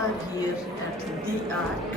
are here at the Arc.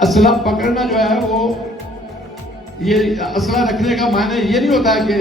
اسلحہ پکڑنا جو ہے وہ یہ اسلحہ رکھنے کا معنی یہ نہیں ہوتا ہے کہ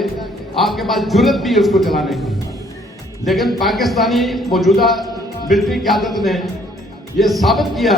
آپ کے پاس جرت بھی ہے اس کو چلانے کی. لیکن پاکستانی موجودہ ملٹری قیادت نے یہ ثابت کیا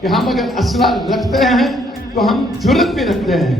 کہ ہم اگر اسلحہ رکھتے ہیں تو ہم جرت بھی رکھتے ہیں.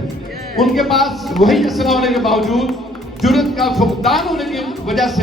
ان کے پاس وہی اسلحہ ہونے کے باوجود جرت کا فقدان ہونے کی وجہ سے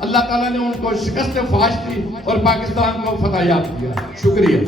اللہ تعالیٰ نے ان کو شکست فاش دی اور پاکستان کو فتح یاب کیا. شکریہ.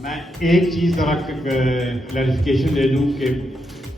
میں ایک چیز ذرا کلیریفیکیشن دے دوں کہ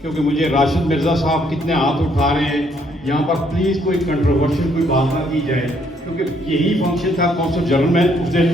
کیونکہ مجھے راشد مرزا صاحب کتنے ہاتھ اٹھا رہے ہیں یہاں پر پلیز کوئی کنٹروورشل کوئی بات نہ کی جائے کیونکہ یہی فنکشن تھا کونسل جنرل میں اس دن.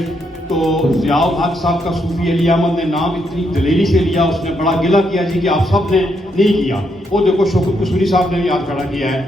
تو ضیاء الحق صاحب کا صوفی علی احمد نے نام اتنی دلیری سے لیا, اس نے بڑا گلہ کیا جی کہ آپ سب نے نہیں کیا. وہ دیکھو شوکت قصوری صاحب نے بھی یاد کھڑا کیا ہے.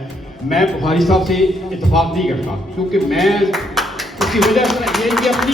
میں بخاری صاحب سے اتفاق نہیں کرتا کیونکہ میں اس کی وجہ سے یہ کہ اپنی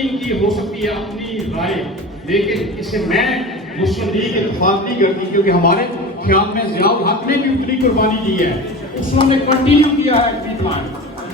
ان کی ہو سکتی ہے اپنی رائے, لیکن اس سے میں مسلم لیگ اتفاق نہیں کرتی کیونکہ ہمارے خیال میں ضیاء الحق نے بھی اتنی قربانی دی ہے, اس نے کنٹینیو کیا ہے اپنی پلان.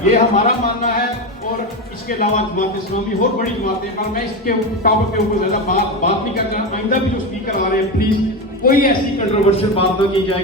یہ ہمارا ماننا ہے. اور اس کے علاوہ جماعت اسلامی اور بڑی جماعتیں, پر میں اس کے ٹاپک کے اوپر زیادہ بات نہیں کرنا. آئندہ بھی جو اسپیکر آ رہے ہیں پلیز کوئی ایسی کنٹروورشل بات نہ کی جائے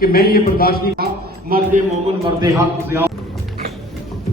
کہ میں یہ برداشت نہیں تھا. مرد مومن مرد حق ضیاء.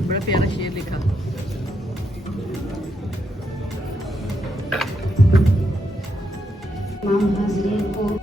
بڑا پیارا شعر لکھا.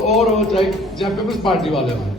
اور چاہے پیپلز پارٹی والے ہوں,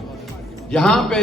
یہاں پہ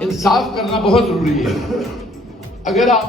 انصاف کرنا بہت ضروری ہے. اگر آپ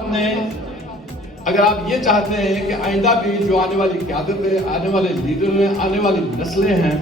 یہ چاہتے ہیں کہ آئندہ بھی جو آنے والی قیادت ہے, آنے والے لیڈر ہیں, آنے والی نسلیں ہیں,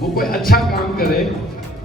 وہ کوئی اچھا کام کرے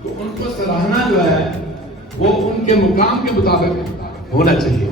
تو ان کو سراہنا جو ہے وہ ان کے مقام کے مطابق ہونا چاہیے.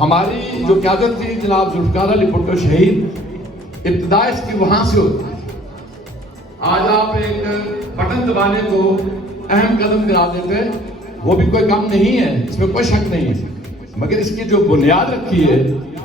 ہماری جو قیادت تھی جناب ذوالفقار علی بھٹو شہید, ابتدا اس کی وہاں سے ہوتی. آج آپ ایک بٹن دبانے کو اہم قدم گرا دیتے, وہ بھی کوئی کم نہیں ہے, اس میں کوئی شک نہیں ہے, مگر اس کی جو بنیاد رکھی ہے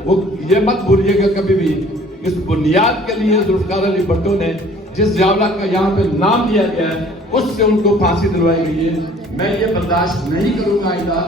وہ یہ مت بھولیے گا کبھی بھی, اس بنیاد کے لیے ذوالفقار علی بھٹو نے جس ضیاء الحق کا یہاں پہ نام دیا گیا ہے اس سے ان کو پھانسی دلوائی گئی ہے. میں یہ برداشت نہیں کروں گا آئندہ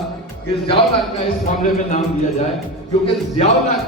کہ ضیاء الحق کا اس معاملے میں نام دیا جائے, کیونکہ ضیاء الحق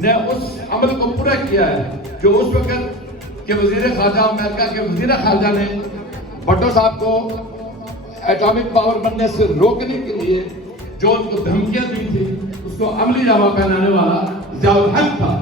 نے اس عمل کو پورا کیا ہے جو اس وقت کے وزیر خارجہ, امریکہ کے وزیر خارجہ نے بھٹو صاحب کو ایٹامک پاور بننے سے روکنے کے لیے جو ان کو دھمکیاں دی تھی اس کو عملی جامہ پہنانے والا ضیاء الحق تھا.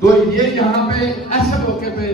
تو یہ یہاں پہ ایسے موقع پہ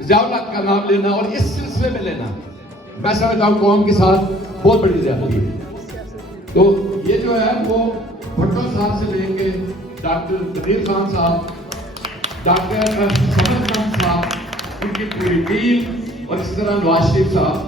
ضیاء الحق کا نام لینا اور اس سلسلے میں لینا میں سمجھتا ہوں قوم کے ساتھ بہت بڑی زیادتی ہے. تو یہ جو ہے وہ بھٹو صاحب سے لے کے ڈاکٹر قدیر خان صاحب, ڈاکٹر سمد خان صاحب, ان کی پوری ٹیم, اور اس طرح نواز شریف صاحب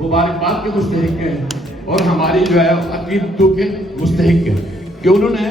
مبارکباد کے مستحق ہیں اور ہماری جو ہے عقیدتوں کے مستحق ہیں کہ انہوں نے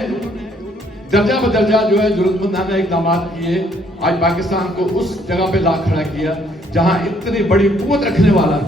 درجہ بدرجہ جو ہے ضرورت مندانہ اقدامات کیے. آج پاکستان کو اس جگہ پہ لا کھڑا کیا جہاں اتنی بڑی قوت رکھنے والا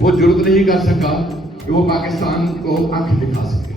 وہ ضرورت نہیں کر سکا کہ وہ پاکستان کو آنکھ دکھا سکے.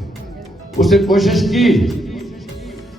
اسے کوشش کی.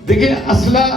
دیکھیں اسلحہ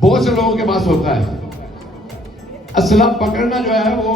بہت سے لوگوں کے پاس ہوتا ہے, اسلحہ پکڑنا جو ہے وہ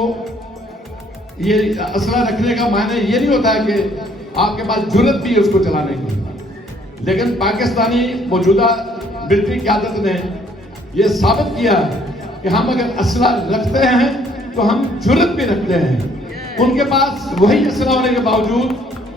یہ اسلحہ رکھنے کا معنی یہ نہیں ہوتا ہے کہ آپ کے پاس جرت بھی ہے اس کو چلانے کی. لیکن پاکستانی موجودہ ملٹری قیادت نے یہ ثابت کیا کہ ہم اگر اسلحہ رکھتے ہیں تو ہم جرت بھی رکھتے ہیں. ان کے پاس وہی اسلحہ ہونے کے باوجود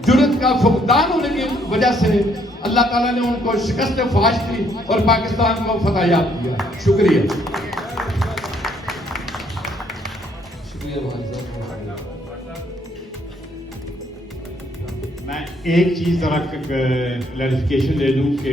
جرت کا فقدان ہونے کی وجہ سے اللہ تعالیٰ نے ان کو شکست فاش دی اور پاکستان کو فتح یاب کیا. شکریہ. میں ایک چیز ذرا کلیریفیکیشن دے دوں کہ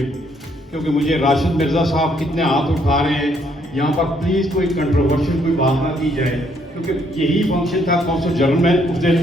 کیونکہ مجھے راشد مرزا صاحب کتنے ہاتھ اٹھا رہے ہیں یہاں پر پلیز کوئی کنٹروورشل کوئی بات نہ کی جائے کیونکہ یہی فنکشن تھا کونسل جنرل میں اس دن.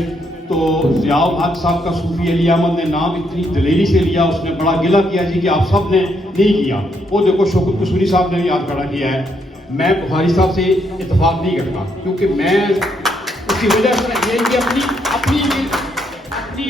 تو ضیاء الحق صاحب کا صوفی علی احمد نے نام اتنی دلیری سے لیا, اس نے بڑا گلہ کیا جی کہ آپ سب نے نہیں کیا. وہ دیکھو شوکت قصوری صاحب نے بھی یاد کھڑا کیا ہے. میں بخاری صاحب سے اتفاق نہیں کرتا کیونکہ میں اس کی وجہ سے یہ کہ اپنی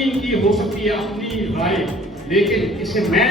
ان کی ہو سکتی ہے اپنی رائے, لیکن اس سے میں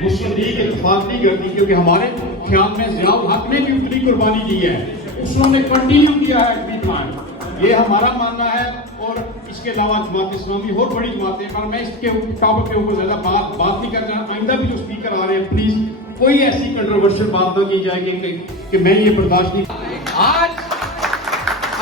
مسلم لیگ اتفاق نہیں کرتی کیونکہ ہمارے خیال میں ضیاء الحق نے بھی اتنی قربانی دی ہے, اس نے کنٹینیو کیا ہے اپنی پلان. یہ ہمارا ماننا ہے. اور اس اس کے علاوہ جماعت اسلامی اور بڑی جماعتیں، اور میں اس کے ٹاپک کے اوپر زیادہ بات نہیں کرنا. آئندہ بھی جو اسپیکر آ رہے ہیں پلیز کوئی ایسی کنٹروورشل بات نہ کی جائے گی کہ میں یہ برداشت نہیں. آج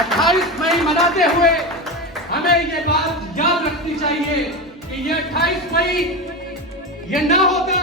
28 مئی مناتے ہوئے ہمیں یہ بات یاد رکھنی چاہیے کہ یہ 28 مئی یہ نہ ہوتا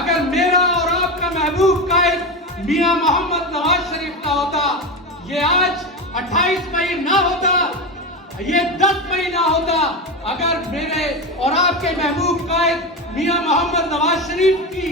اگر میرا اور آپ کا محبوب قائد میاں محمد نواز شریف نہ ہوتا. یہ آج 28 مئی نہ ہوتا، یہ 10 مئی نہ ہوتا اگر میرے اور آپ کے محبوب قائد میاں محمد نواز شریف کی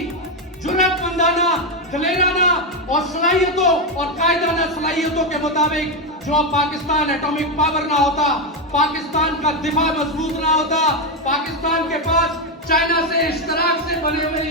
جرأت مندانہ، دلیرانہ اور صلاحیتوں اور قائدانہ صلاحیتوں کے مطابق جو پاکستان ایٹامک پاور نہ ہوتا، پاکستان کا دفاع مضبوط نہ ہوتا، پاکستان کے پاس چائنا سے اشتراک سے بنے ہوئے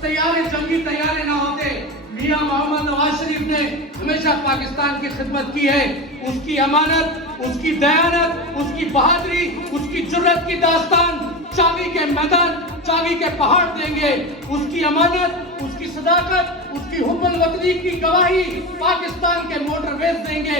طیارے، جنگی طیارے نہ ہوتے. میاں محمد نواز شریف نے ہمیشہ پاکستان کی خدمت کی ہے. اس کی امانت، اس کی دیانت، اس کی بہادری، اس کی جرأت کی داستان چاندی کے میدان، چاندی کے پہاڑ دیں گے. اس کی امانت، اس کی صداقت، اس کی حب الوطنی کی گواہی پاکستان کے موٹر ویز دیں گے.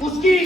اس کی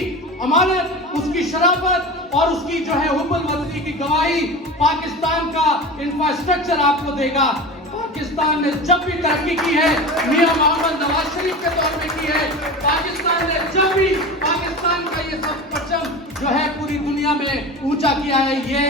امانت، اس کی شرافت اور اس کی جو ہے حب الوطنی کی گواہی پاکستان کا انفراسٹرکچر آپ کو دے گا. پاکستان نے جب بھی ترقی کی ہے میاں محمد نواز شریف کے دور میں کی ہے. پاکستان نے جب بھی پاکستان کا یہ سب پرچم جو ہے پوری دنیا میں اونچا کیا ہے یہ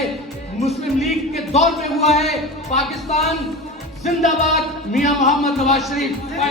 مسلم لیگ کے دور میں ہوا ہے. پاکستان زندہ باد، میاں محمد نواز شریف. کیا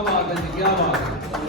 بات ہے جی، کیا بات ہے،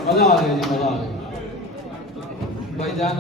مزہ آ گیا جی، مزہ آ گیا. بھائی جان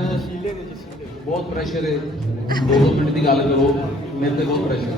بہت پریشر ہے، 2 منٹ کی گل کرو، میرے سے بہت پریشر ہے.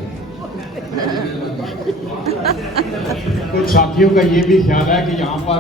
کچھ ساتھیوں کا یہ بھی خیال ہے کہ یہاں پر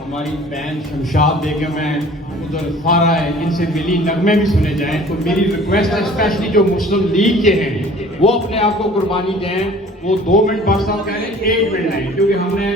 ہماری بہن شمشاد بیگم ہے، ادھر فارا ہے، ان سے ملی نغمے بھی سنے جائیں. تو میری ریکویسٹ ہے اسپیشلی جو مسلم لیگ کے ہیں وہ اپنے آپ کو قربانی دیں. وہ 2 منٹ بخش صاحب کہہ رہے ہیں 1 منٹ لیں، کیونکہ ہم نے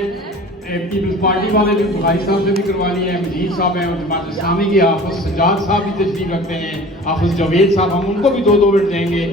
پیپلز پارٹی والے بھی بخاری صاحب سے بھی کروا لیا ہے، مجید صاحب ہیں، اور جماعت اسلامی کے حافظ سجاد صاحب بھی تشریف رکھتے ہیں، حافظ جاوید صاحب، ہم ان کو بھی 2 منٹ دیں گے.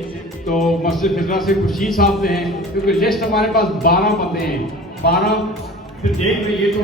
تو مسجد فضرہ سے خورشید صاحب سے ہیں، کیونکہ لسٹ ہمارے پاس 12 بندے ہیں. 12 پھر دیکھ میں یہ تو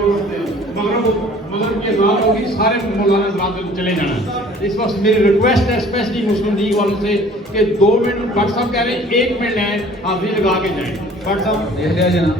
مغرب کی اذان ہوگی، سارے مولانا حضرات چلے جانا. اس وقت میری ریکویسٹ ہے اسپیشلی مسلم لیگ والوں سے کہ 2 منٹ بٹ صاحب کہہ رہے ہیں 1 منٹ لیں، حاضری لگا کے جائیں. بٹ صاحب دیکھ لیا جناب،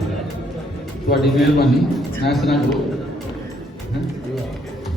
تھوڑی مہربانی. اس طرح ہو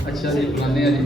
اچھا جی، پرانے ہیں جی.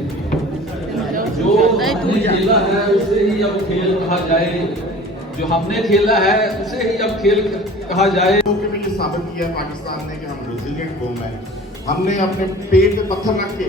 جو ہم نے کھیلا ہے اسے ہی اب کھیل کہا جائے، جو ہم نے کھیلا ہے اسے ہی اب کھیل کہا جائے. یہ ثابت کیا ہے پاکستان نے کہ ہم ریزیلینٹ قوم ہیں. ہم نے اپنے پیٹ پہ پتھر رکھ کے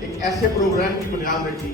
ایک ایسے پروگرام کی بنیاد رکھی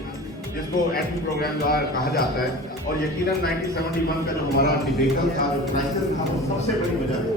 جس کو ایٹمی پروگرام کہا جاتا ہے. اور یقیناً 1971 کا جو ہمارا ڈیبیٹل تھا، جو کرائسس تھا، وہ سب سے بڑی وجہ ہے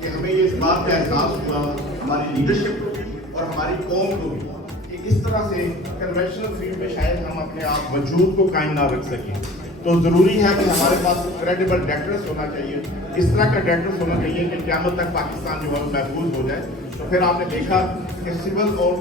کہ ہمیں یہ اس بات کا احساس ہوا، ہماری لیڈرشپ کو بھی اور ہماری قوم کو بھی، کہ اس طرح سے کنونشنل فیلڈ میں شاید ہم اپنے آپ وجود کو قائم نہ رکھ سکیں. تو ضروری ہے کہ ہمارے پاس کریڈیبل ڈائریکٹرس ہونا چاہیے، اس طرح کا ڈائریکٹرس ہونا چاہیے کہ قیامت تک پاکستان جو ہے محفوظ ہو جائے. تو پھر آپ نے دیکھا کہ سول اور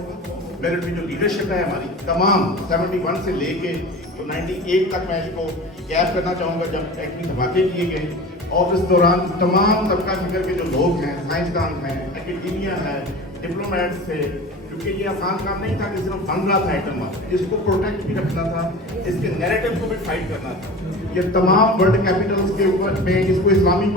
ملٹری جو لیڈرشپ ہے ہماری تمام 71 سے لے کے تو 98 تک میں اس کو گیپ کرنا چاہوں گا جب ایٹمی دھماکے کیے گئے. اور اس دوران تمام طبقہ فکر کے جو لوگ ہیں، سائنسدان ہیں، اکیڈیمیا ہے، ڈپلومیٹس تھے، کیونکہ یہ آسان کام نہیں تھا کہ صرف بن رہا تھا ایٹم بم، اس کو پروٹیکٹ بھی رکھنا تھا، اس کے نیریٹو کو بھی فائٹ کرنا تھا. یہ تمام ورلڈ کیپٹلز کے اوپر میں اس کو اسلامی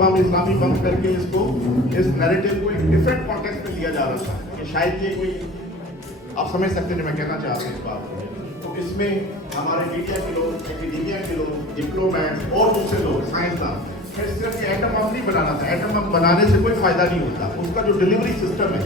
بم کر کے اس نیریٹو کو ایک ڈفرینٹ کانٹیکسٹ میں لیا جا رہا تھا کہ شاید یہ کوئی آپ سمجھ سکتے ہیں جو میں کہنا چاہتا ہوں اس بات کو. تو اس میں ہمارے میڈیا کے لوگ، اکیڈیمیا کے لوگ، ڈپلومیٹس اور دوسرے لوگ، سائنسدان، صرف یہ ایٹم بم نہیں بنانا تھا. ایٹم بم بنانے سے کوئی فائدہ نہیں ہوتا، اس کا جو ڈلیوری سسٹم ہے،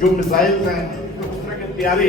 جو میزائلز ہیں، جو اس طرح کے طیارے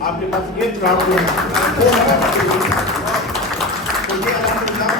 آپ کے پاس ایئر کرافٹ جو ہیں، تو یہ الحمدللہ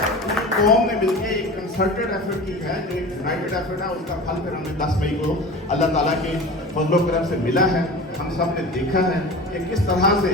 قوم نے مل کے ایک کنسرٹڈ ایفرٹ کی ہے، جو ایک یونائٹڈ ایفرٹ ہے. اس کا پھل پھر ہمیں 10 مئی کو اللہ تعالیٰ کے فضل و کرم سے ملا ہے. ہم سب نے دیکھا ہے کہ کس طرح سے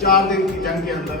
4 دن کی جنگ کے اندر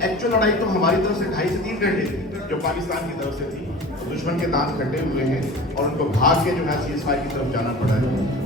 ایکچوئل لڑائی تو ہماری طرف سے 2.5 سے 3 گھنٹے تھی جو پاکستان کی طرف سے تھی. دشمن کے دانت کھٹے ہوئے ہیں اور ان کو بھاگ کے جو ہے سیز فائر کی طرف جانا پڑا ہے.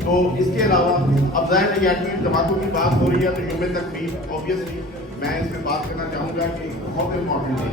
تو اس کے علاوہ اب ظاہر ہے ایٹمی دھماکوں کی بات ہو رہی ہے تو یوم تکبیر اوبیسلی میں اس پہ بات کرنا چاہوں گا کہ بہت امپورٹنٹ ہے.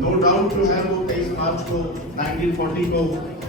نو ڈاؤٹ جو ہے وہ 23 مارچ کو 1940 کو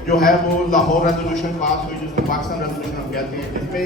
جو ہے وہ لاہور ریزولوشن پاس ہوئی، جس کو پاکستان ریزولوشن ہم کہتے ہیں، جس میں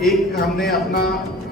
ایک ہم نے اپنا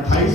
28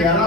11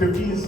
50s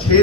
6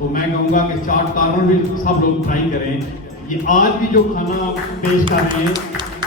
تو میں کہوں گا کہ چاٹ کارنر بھی سب لوگ ٹرائی کریں. یہ آج بھی جو کھانا پیش کر رہے ہیں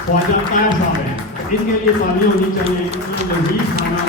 خواجہ طاہر صاحب ہیں, ان کے لیے تالیاں ہونی چاہیے. یہ لذیذ کھانا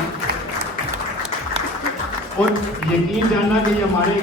اور یقین جاننا کہ یہ ہمارے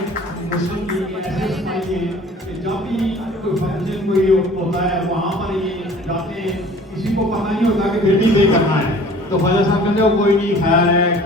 مسلم کی ایسے سمائی ہے کہ جب بھی کوئی فنکشن کوئی ہوتا ہے وہاں پر یہ جاتے ہیں, کسی کو پتہ نہیں ہوتا کہ بیٹی سے کرنا ہے, تو خواجہ صاحب کہتے ہیں کوئی نہیں خیر ہے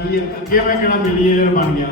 کہ میں کہنا ملیے بن گیا.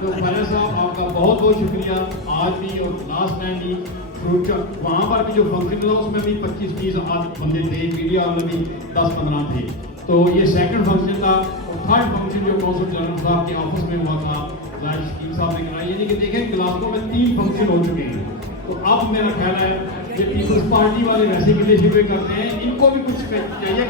تو خواجہ صاحب آپ کا بہت بہت شکریہ. آج بھی اور لاسٹ ٹائم بھی فروٹ وہاں پر بھی جو فنکشن تھا اس میں بھی 25-30 بندے تھے, میڈیا والے بھی 10-15 تھے. تو یہ سیکنڈ فنکشن تھا. اور تھرڈ فنکشن جو کونسل جنرل صاحب کے آفس میں ہوا تھا ظاہر شکیل صاحب نے کرائی, یعنی کہ دیکھیں گلاسگو میں 3 فنکشن ہو چکے ہیں. تو اب میرا خیال ہے کہ پیپلز پارٹی والے ویسے بھی لیے ہوئے کرتے ہیں, ان کو بھی کچھ چاہیے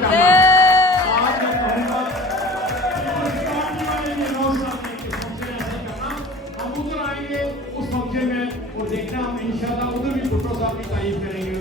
کرنا. آج میں کہوں گا پیپلز پارٹی والے بھی روز آتے ہیں کہ فنکشن ایسے کرنا. ہم ادھر آئیں گے اس فنکشن میں اور دیکھنا ہم انشاءاللہ ادھر بھی بھٹو صاحب کی تعریف کریں گے, ان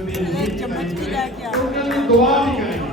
کے لیے دعا بھی کریں گے.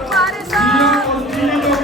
اور چیزیں جو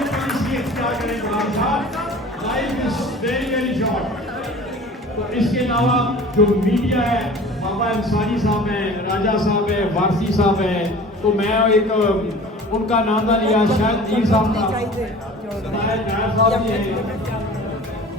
بھی اختیار کریں بڑھائی صاحب, life is very very short. تو اس کے علاوہ جو میڈیا ہے, بابا انصاری صاحب ہیں, راجہ صاحب ہیں, وارسی صاحب ہیں, تو میں ایک ان کا نام نہ لیا, شاید دیر صاحب کا نائب صاحب بھی ہیں,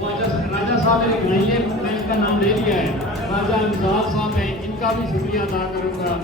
راجہ صاحب ایک نہیں ہے, میں ان کا نام لے لیا ہے, راجہ امزاد صاحب ہیں, ان کا بھی شکریہ ادا کروں گا.